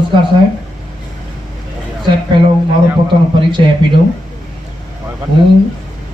નમસ્કાર સાહેબ. સાહેબ પહેલો હું મારો પોતાનો પરિચય આપી દઉં. હું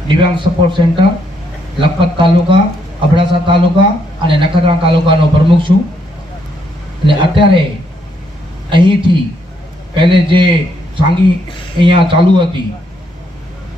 દિવ્યાંગ સપોર્ટ સેન્ટર લખપત તાલુકા, અબડાસા તાલુકા અને નખત્રાણા તાલુકાનો પ્રમુખ છું. અને અત્યારે અહીંથી પહેલે જે સાંગી અહીંયા ચાલુ હતી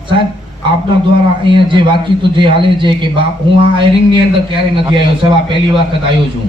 સાહેબ, આપના દ્વારા અહીંયા જે વાતચીતો જે હાલે છે કે હું આ હાયરિંગની અંદર ક્યારેય નથી આવ્યો સાહેબ, આ પહેલી વખત આવ્યો છું.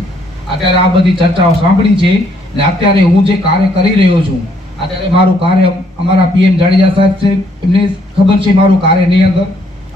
અત્યારે આ બધી ચર્ચાઓ સાંભળી છે ને અત્યારે હું જે કાર્ય કરી રહ્યો છું, અત્યારે મારું કાર્ય અમારા પીએમ જાડેજા સાહેબ છે, એમને ખબર છે મારું કાર્યની અંદર.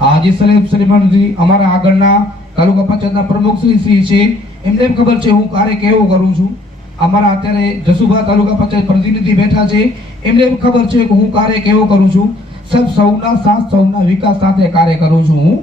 હાજી સલેમ સલીમાનજી અમારા આગળના તાલુકા પંચાયતના પ્રમુખ શ્રી છે, એમને ખબર છે હું કાર્ય કેવું કરું છું. અમારા અત્યારે જસુભા તાલુકા પંચાયત પ્રતિનિધિ બેઠા છે, એમને ખબર છે કે હું કાર્ય કેવું કરું છું. સબ સૌના સાથ સૌના વિકાસ સાથે કાર્ય કરું છું. હું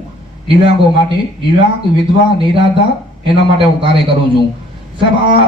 દિવ્યાંગો માટે, દિવ્યાંગ, વિધવા, નિરાધાર એના માટે હું કાર્ય કરું છું સાહેબ. આ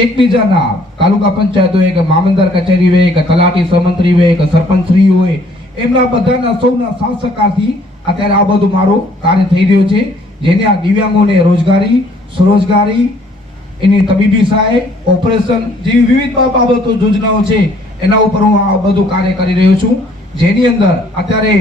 એકબીજાના તાલુકા પંચાયત હોય કે મામલતદાર કચેરી હોય કે તલાટી સમંત્રી હોય કે સરપંચ શ્રી હોય, એમના બધાના સૌના સાથ સહકારથી અત્યારે આ બધું મારું કાર્ય થઈ રહ્યું છે. જેને આ દિવ્યાંગોને રોજગારી, સ્વરોજગારી, એની તબીબી સહાય, ઓપરેશન જેવી વિવિધ બાબતો યોજનાઓ છે, એના ઉપર હું આ બધું કાર્ય કરી રહ્યો છું. જેની અંદર અત્યારે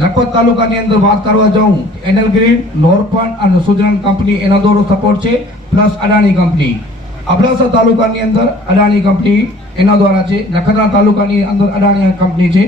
લખપત તાલુકાની અંદર વાત કરવા જાઉં, એનએલ ગ્રીડ, નોરફંડ અને સુજલાન કંપની એના દ્વારા સપોર્ટ છે, પ્લસ અડાણી કંપની. અબડાસા તાલુકાની અંદર અડાણી કંપની એના દ્વારા છે. નખત્રાણા તાલુકાની અંદર અડાણી કંપની છે.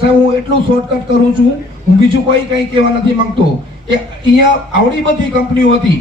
સાહેબ હું એટલું શોર્ટકટ કરું છું, હું બીજું કોઈ કંઈ કહેવા નથી માંગતો કે અહીંયા આવડી બધી કંપનીઓ હતી,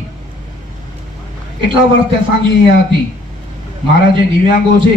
એટલા વર્ષ ત્યાં સાંગી અહીંયા હતી. મારા જે દિવ્યાંગો છે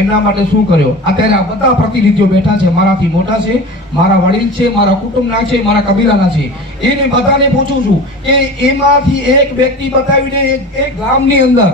એમના માટે શું કર્યો, અત્યારે આ બધા પ્રતિનિધિઓ બેઠા છે, મારાથી મોટા છે, મારા વડીલ છે, મારા કુટુંબના છે, મારા કબીલાના છે. એને બધાને પૂછું છું કે એમાંથી એક વ્યક્તિ બતાવીને એક ગામની અંદર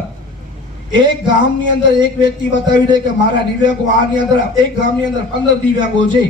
એક વ્યક્તિ બતાવી દે કે મારા દિવ્યાંગો આની અંદર એક ગામની અંદર 15 દિવ્યાંગો છે,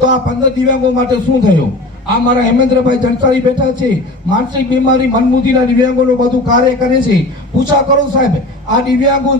તો આ 15 દિવ્યાંગો માટે શું થયું. આ મારા હેમેન્દ્રભાઈ જણસારી બેઠા છે, માનસિક બીમારી, મનમુદીના દિવ્યાંગોનું બધું કાર્ય કરે છે. પૂછા કરો સાહેબ, આ દિવ્યાંગો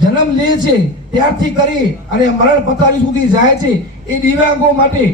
જન્મ લે છે ત્યારથી કરી અને મરણ પથારી સુધી જાય છે, એ દિવ્યાંગો માટે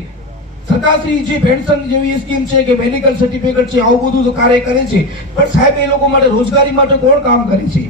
સરકારશ્રી જે પેન્શન જેવી સ્કીમ છે કે મેડિકલ સર્ટિફિકેટ છે, આવું બધું કાર્ય કરે છે. પણ સાહેબ એ લોકો માટે રોજગારી માટે કોણ કામ કરે છે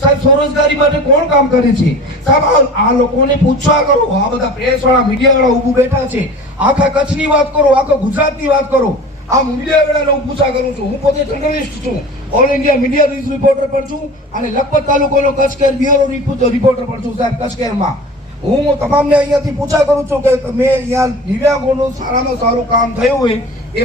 સાહેબ? સ્વરોજગારી માટે કોણ કામ કરે છે સાહેબ? આ લોકોને પૂછવા કરો. આ બધા પ્રેસ વાળા, મીડિયા વાળા ઉભું બેઠા છે, આખા કચ્છની વાત કરો, આખા ગુજરાતની વાત કરો. આ મીડિયા વાળાને હું પૂછા કરું છું. હું પોતે જર્નલિસ્ટ છું, all India media news reporter પણ છું અને લખપત તાલુકાનો કચ્છ કેર બ્યુરો રિપોર્ટર પણ છું સાહેબ. કચ્છ કેરમાં હું તમામને અહીંયાથી પૂછા કરું છું કે તમે અહીંયા દિવ્યાંગોનું સારામાં સારું કામ થયું હોય એ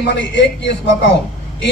મને એક કેસ બતાવો,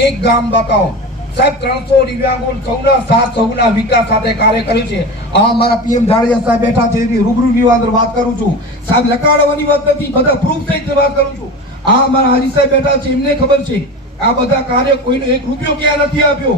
એક ગામ બતાવો સાહેબ. 300 દિવ્યાંગો સૌના સાથ સૌના વિકાસ સાથે કાર્ય કર્યું છે. આ મારા પીએમ જાડેજા સાહેબ બેઠા છે, એની રૂબરૂની અંદર વાત કરું છું સાહેબ. લખાડવાની વાત નથી, બધા પ્રૂફ સહિત વાત કરું છું. આ મારા હાજી સાહેબ બેઠા છે, એમને ખબર છે આ બધા કાર્ય કોઈને 1 રૂપિયો ક્યાં નથી આપ્યો,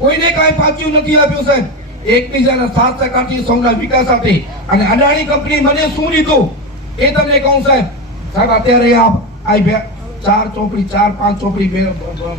કોઈને કાંઈ પાછું નથી આપ્યું સાહેબ. એકબીજાના સાથ સહકારથી સૌના વિકાસ સાથે. અને અડાણી કંપની મને શું લીધું એ તમને કહું સાહેબ. સાહેબ અત્યારે આ 4 ચોપડી 4-5 ચોપડી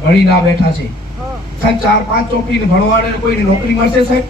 ભણીને બેઠા છે સાહેબ. 4-5 ચોપડી ભણવાને કોઈને નોકરી મળશે સાહેબ?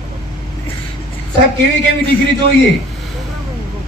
સાહેબ કેવી કેવી ડિગ્રી જોઈએ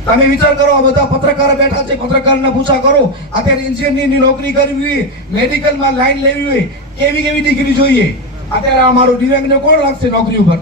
તમે વિચાર કરો. આ બધા પત્રકાર બેઠા છે, પત્રકારના પૂછા કરો. અત્યારે એન્જિનિયરની નોકરી કરવી હોય, મેડિકલમાં લાઈન લેવી હોય, કેવી કેવી ડિગ્રી જોઈએ? અત્યારે આ મારો દિવ્યાંગને કોણ રાખશે નોકરી ઉપર?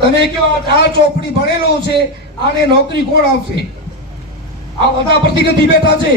તમે કહો આ ચોપડી ભણેલો છે, આને નોકરી કોણ આપશે? આ બધા પ્રતિનિધિ બેઠા છે,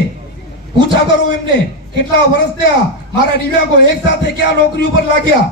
પૂછા કરો એમને કેટલા વર્ષ થયા મારા દિવ્યાંગો એક સાથે ક્યાં નોકરી ઉપર લાગ્યા?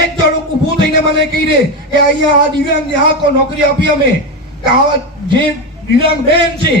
એક જણ ઊભું થઈને મને કહી દે કે અહીંયા આ દિવ્યાંગને આ નોકરી આપી અમે. આવા જે દિવ્યાંગ બેન છે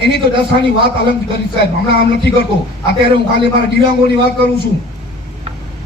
એની તો દશાની વાત અલગ કરી સાહેબ. હમણાં આમ નથી કરતો, અત્યારે હું ખાલી મારા દિવ્યાંગોની વાત કરું છું.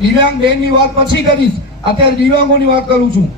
દિવ્યાંગ બેનની વાત પછી કરીશ, અત્યારે દિવ્યાંગોની વાત કરું છું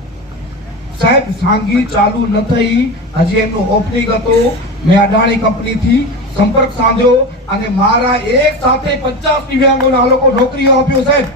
સાહેબ. સાંગી ચાલુ ન થઈ, હજી એમનું ઓપનિંગ હતું. મેં અડાણી કંપનીથી સંપર્ક સાધ્યો અને મારા એક સાથે 50 દિવ્યાંગોને આ લોકો નોકરીઓ આપ્યો સાહેબ.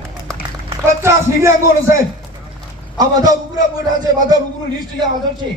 50 દિવ્યાંગોને સાહેબ. આ બધા રૂબરૂ બેઠા છે, બધા રૂબરૂ લિસ્ટ હાજર છે.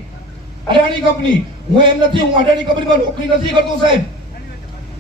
અડાણી કંપની, હું એમ નથી, હું અડાણી કંપનીમાં નોકરી નથી કરતો સાહેબ.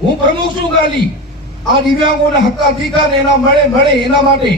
હું પ્રમુખ છું ખાલી. આ દિવ્યાંગોના હક અધિકાર એના મળે એના માટે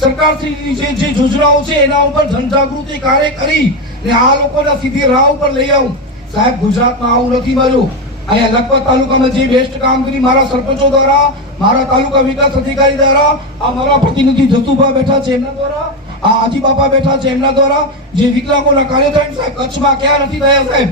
સરકારશ્રીની જે યોજનાઓ છે એના ઉપર જનજાગૃતિ કાર્ય કરી ને આ લોકોના સીધી રાહ ઉપર લઈ આવું સાહેબ. ગુજરાતમાં આવું નથી બન્યું. અહીંયા લખપત તાલુકામાં જે બેસ્ટ કામગીરી મારા સરપંચો દ્વારા, મારા તાલુકા વિકાસ અધિકારી દ્વારા, આ મારા પ્રતિનિધિ જતુભા બેઠા છે એમના દ્વારા, આ હાજી બાપા બેઠા છે એમના દ્વારા જે વિકલાંગોના કાર્યક્રમ સાહેબ કચ્છમાં ક્યાં નથી થયા સાહેબ?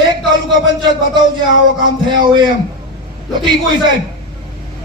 એક તાલુકા પંચાયત બતાવો જે આવા કામ થયા હોય એમ નથી કોઈ સાહેબ.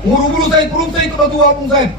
હું રૂબરૂ સાહેબ પ્રૂફ સહિત બધું આપું સાહેબ.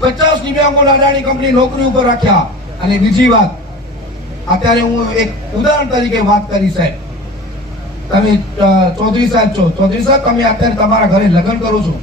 50 દિવ્યાંગોને અદાણી કંપની નોકરી ઉપર રાખ્યા. અને બીજી વાત, અત્યારે હું એક ઉદાહરણ તરીકે વાત કરી સાહેબ. તમે ચૌધરી સાહેબ છો, ચૌધરી સાહેબ તમે અત્યારે તમારા ઘરે લગ્ન કરો છો,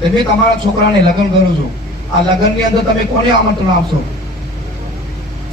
તમે તમારા છોકરાને લગ્ન કરો છો, આ લગ્નની અંદર તમે કોને આમંત્રણ આપશો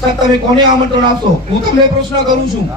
સાહેબ? તમે કોને આમંત્રણ આપશો? હું તમને પ્રશ્ન કરું છું.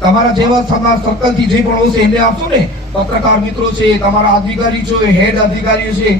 તમારા જેવા સમાજ સર્કલ થી જે પણ હશે એને આપશો ને? પત્રકાર મિત્રો છે, તમારા અધિકારી છે, હેડ અધિકારીઓ છે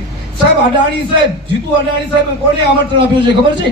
સાહેબ. અદાણી સાહેબ, જીતુ અદાણી સાહેબ કોને આમંત્રણ આપ્યું છે ખબર છે?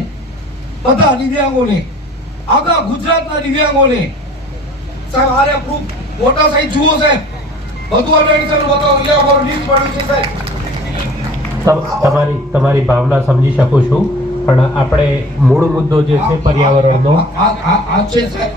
બધા દિવ્યાંગોને, આખા ગુજરાતના દિવ્યાંગોને સાહેબ. આરે પ્રૂફ મોટા સાહેબ જુઓ સાહેબ, બધું અદાણી સાહેબ બતાવો. અહીંયા અમારું લિસ્ટ પડ્યું છે સાહેબ. તમારી ભાવના સમજી શકું છું, પણ આપણે મૂળ મુદ્દો જે છે પર્યાવરણનો આ છે સાહેબ.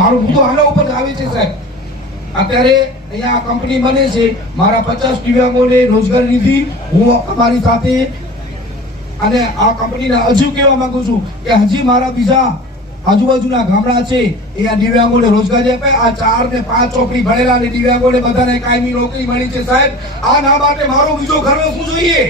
મારો મુદ્દો આના ઉપર જ આવે છે સાહેબ. અત્યારે અહીંયા કંપની બને છે, મારા 50 દિવ્યાંગોને રોજગાર નીતિ હું અમારી સાથે, અને આ કંપનીને હજુ કહેવા માંગુ છું કે હજી મારા બીજા આજુબાજુના ગામડા છે એ આ દિવ્યાંગોને રોજગારી આપે. આ 4 ને 5 ચોપડી ભણેલા ને દિવ્યાંગોને બધાને કાયમી નોકરી મળી છે સાહેબ. આ ના માટે મારો બીજો ગર્વ શું જોઈએ?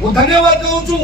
હું ધન્યવાદ કરું છું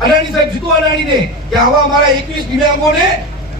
અદાણી સાહેબ, જીતુ અદાણીને, કે આવા અમારા 21 દિવ્યાંગોને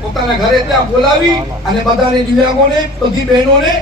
પોતાના ઘરે ત્યાં બોલાવી અને બધાને દિવ્યાંગોને, બધી બહેનોને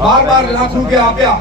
12 લાખ રૂપિયા આપ્યા.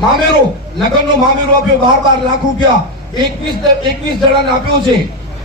મામેરો, લગ્નનો મામેરો આપ્યો 12 લાખ રૂપિયા 21 જણાને આપ્યો છે.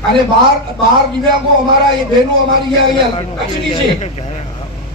અને 12 દિવ્યાંગો અમારા એ બહેનો અમારી અહીંયા કચ્છની છે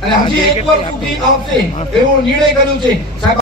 અને હજી 1 વર્ષ સુધી આવશે એવો નિર્ણય કર્યો છે સાહેબ.